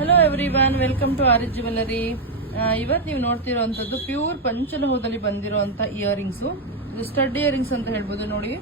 Hello everyone, welcome to our jewellery. ಇವತ್ತು ನೀವು ನೋಡ್ತಿರೋಂಥದ್ದು ಪ್ಯೂರ್ ಪಂಚಲೋಹದಲ್ಲಿ ಬಂದಿರೋಂಥ ಇಯರಿಂಗ್ಸು. ಇದು ಸ್ಟಡ್ ಇಯರಿಂಗ್ಸ್ ಅಂತ ಹೇಳ್ಬೋದು. ನೋಡಿ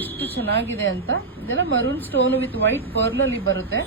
ಎಷ್ಟು ಚೆನ್ನಾಗಿದೆ ಅಂತ. ಇದೆಲ್ಲ maroon stone with white pearl ಅಲ್ಲಿ ಬರುತ್ತೆ.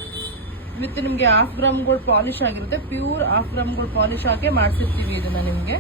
ವಿತ್ ನಿಮಗೆ 1/2 ಗ್ರಾಮ್ ಗೋಲ್ಡ್ ಪಾಲಿಶ್ ಆಗಿರುತ್ತೆ. ಪ್ಯೂರ್ 1/2 ಗ್ರಾಮ್ ಗೋಲ್ಡ್ ಪಾಲಿಶ್ ಹಾಕಿ ಮಾಡಿಸಿರ್ತೀವಿ ಇದನ್ನ ನಿಮಗೆ.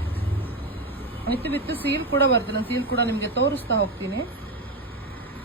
ವಿತ್ ಸೀಲ್ ಕೂಡ ಬರುತ್ತೆ. ನಾನು ಸೀಲ್ ಕೂಡ ನಿಮಗೆ ತೋರಿಸ್ತಾ ಹೋಗ್ತೀನಿ.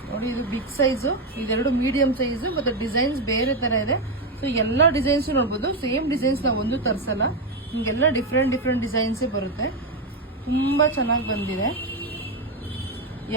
ನೋಡಿ, ಇದು ಬಿಗ್ ಸೈಜು, ಇದೆರಡು ಮೀಡಿಯಂ ಸೈಜ್, ಮತ್ತೆ ಡಿಸೈನ್ಸ್ ಬೇರೆ ತರ ಇದೆ. ಸೊ ಎಲ್ಲ ಡಿಸೈನ್ಸ್ ನೋಡ್ಬೋದು. ಸೇಮ್ ಡಿಸೈನ್ಸ್ ನಾವು ಒಂದು ತರಿಸಲ್ಲ, ನಿಮ್ಗೆಲ್ಲ ಡಿಫ್ರೆಂಟ್ ಡಿಸೈನ್ಸ್ ಬರುತ್ತೆ. ತುಂಬಾ ಚೆನ್ನಾಗಿ ಬಂದಿದೆ.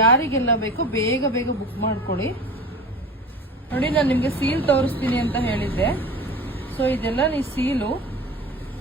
ಯಾರಿಗೆಲ್ಲ ಬೇಕೋ ಬೇಗ ಬುಕ್ ಮಾಡ್ಕೊಳ್ಳಿ. ನೋಡಿ, ನಾನು ನಿಮ್ಗೆ ಸೀಲ್ ತೋರಿಸ್ತೀನಿ ಅಂತ ಹೇಳಿದ್ದೆ. ಸೊ ಇದೆಲ್ಲ ನೀವು ಸೀಲು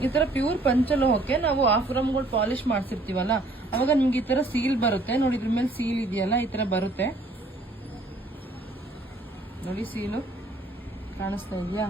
ಈ ತರ ಪ್ಯೂರ್ ಪಂಚಲೋಹಕ್ಕೆ ನಾವು 1/2 ಗ್ರಾಮ್ ಗೋಲ್ಡ್ ಪಾಲಿಶ್ ಮಾಡ್ಸಿರ್ತೀವಲ್ಲ, ಅವಾಗ ನಿಮ್ಗೆ ಈ ತರ ಸೀಲ್ ಬರುತ್ತೆ. ನೋಡಿ, ಇದ್ರ ಮೇಲೆ ಸೀಲ್ ಇದೆಯಲ್ಲ, ಈ ತರ ಬರುತ್ತೆ. ನೋಡಿ, ಸೀಲು ಕಾಣಿಸ್ತಾ ಇದೆಯಾ?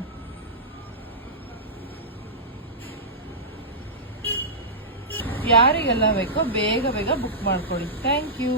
ಯಾರಿಗೆಲ್ಲ ಬೇಕೋ ಬೇಗ ಬುಕ್ ಮಾಡ್ಕೊಳ್ಳಿ. Thank you.